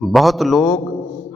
بہت لوگ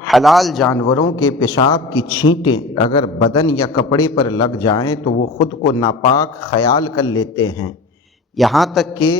حلال جانوروں کے پیشاب کی چھینٹیں اگر بدن یا کپڑے پر لگ جائیں تو وہ خود کو ناپاک خیال کر لیتے ہیں، یہاں تک کہ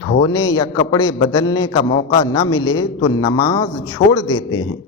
دھونے یا کپڑے بدلنے کا موقع نہ ملے تو نماز چھوڑ دیتے ہیں۔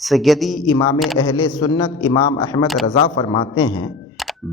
سیدی امام اہل سنت امام احمد رضا فرماتے ہیں،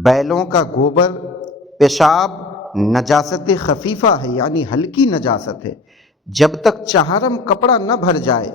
بیلوں کا گوبر پیشاب نجاست خفیفہ ہے، یعنی ہلکی نجاست ہے۔ جب تک چہارم کپڑا نہ بھر جائے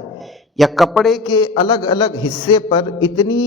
یا کپڑے کے الگ الگ حصے پر اتنی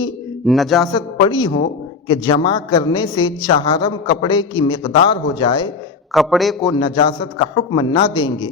نجاست پڑی ہو کہ جمع کرنے سے چہارم کپڑے کی مقدار ہو جائے، کپڑے کو نجاست کا حکم نہ دیں گے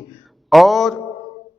اور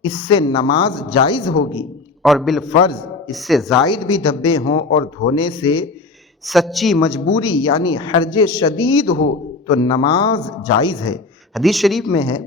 اس سے نماز جائز ہوگی، اور بالفرض اس سے زائد بھی دھبے ہوں اور دھونے سے سچی مجبوری یعنی حرج شدید ہو تو نماز جائز ہے۔ حدیث شریف میں ہے،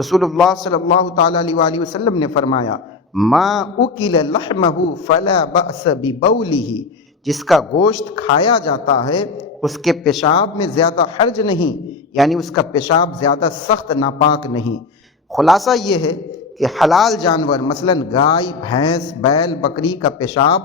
رسول اللہ صلی اللہ تعالیٰ علیہ وآلہ وسلم نے فرمایا، ما اکل لحمہ فلا بأس ببولہ، جس کا گوشت کھایا جاتا ہے اس کے پیشاب میں زیادہ حرج نہیں، یعنی اس کا پیشاب زیادہ سخت ناپاک نہیں۔ خلاصہ یہ ہے کہ حلال جانور مثلا گائے، بھینس، بیل، بکری کا پیشاب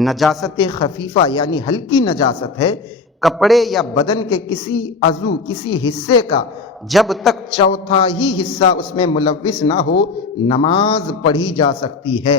نجاست خفیفہ یعنی ہلکی نجاست ہے۔ کپڑے یا بدن کے کسی عضو، کسی حصے کا جب تک چوتھا ہی حصہ اس میں ملوث نہ ہو نماز پڑھی جا سکتی ہے۔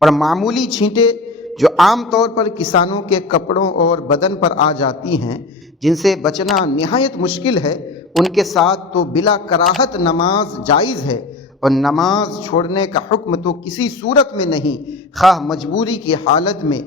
اور معمولی چھینٹیں جو عام طور پر کسانوں کے کپڑوں اور بدن پر آ جاتی ہیں، جن سے بچنا نہایت مشکل ہے، ان کے ساتھ تو بلا کراہت نماز جائز ہے، اور نماز چھوڑنے کا حکم تو کسی صورت میں نہیں، خواہ مجبوری کی حالت میں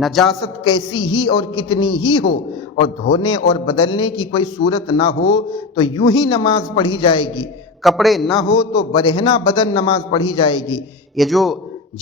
نجاست کیسی ہی اور کتنی ہی ہو اور دھونے اور بدلنے کی کوئی صورت نہ ہو تو یوں ہی نماز پڑھی جائے گی، کپڑے نہ ہو تو برہنہ بدن نماز پڑھی جائے گی۔ یہ جو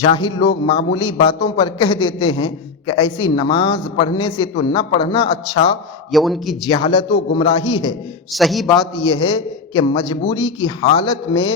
جاہل لوگ معمولی باتوں پر کہہ دیتے ہیں کہ ایسی نماز پڑھنے سے تو نہ پڑھنا اچھا، یہ ان کی جہالت و گمراہی ہے۔ صحیح بات یہ ہے کہ مجبوری کی حالت میں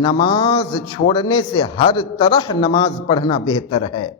نماز چھوڑنے سے ہر طرح نماز پڑھنا بہتر ہے۔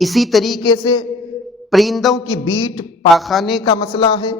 اسی طریقے سے پرندوں کی بیٹ پاخانے کا مسئلہ ہے۔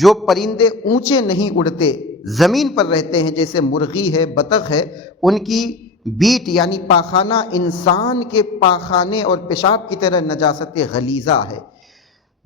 جو پرندے اونچے نہیں اڑتے، زمین پر رہتے ہیں، جیسے مرغی ہے، بطخ ہے، ان کی بیٹ یعنی پاخانہ انسان کے پاخانے اور پیشاب کی طرح نجاست غلیظہ ہے،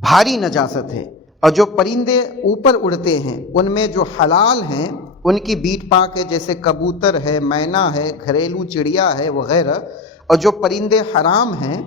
بھاری نجاست ہے۔ اور جو پرندے اوپر اڑتے ہیں ان میں جو حلال ہیں ان کی بیٹ پاک ہے، جیسے کبوتر ہے، مینا ہے، گھریلو چڑیا ہے وغیرہ۔ اور جو پرندے حرام ہیں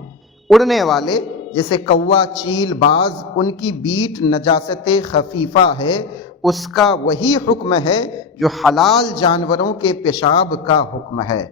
اڑنے والے، جیسے کوا، چیل، باز، ان کی بیٹ نجاست خفیفہ ہے، اس کا وہی حکم ہے جو حلال جانوروں کے پیشاب کا حکم ہے۔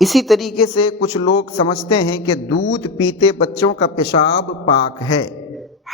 اسی طریقے سے کچھ لوگ سمجھتے ہیں کہ دودھ پیتے بچوں کا پیشاب پاک ہے،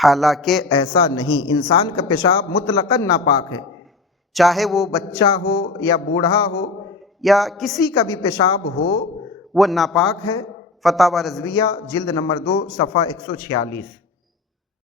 حالانکہ ایسا نہیں۔ انسان کا پیشاب مطلقاً ناپاک ہے، چاہے وہ بچہ ہو یا بوڑھا ہو یا کسی کا بھی پیشاب ہو، وہ ناپاک ہے۔ فتاوی رضویہ جلد نمبر 2 صفحہ 146۔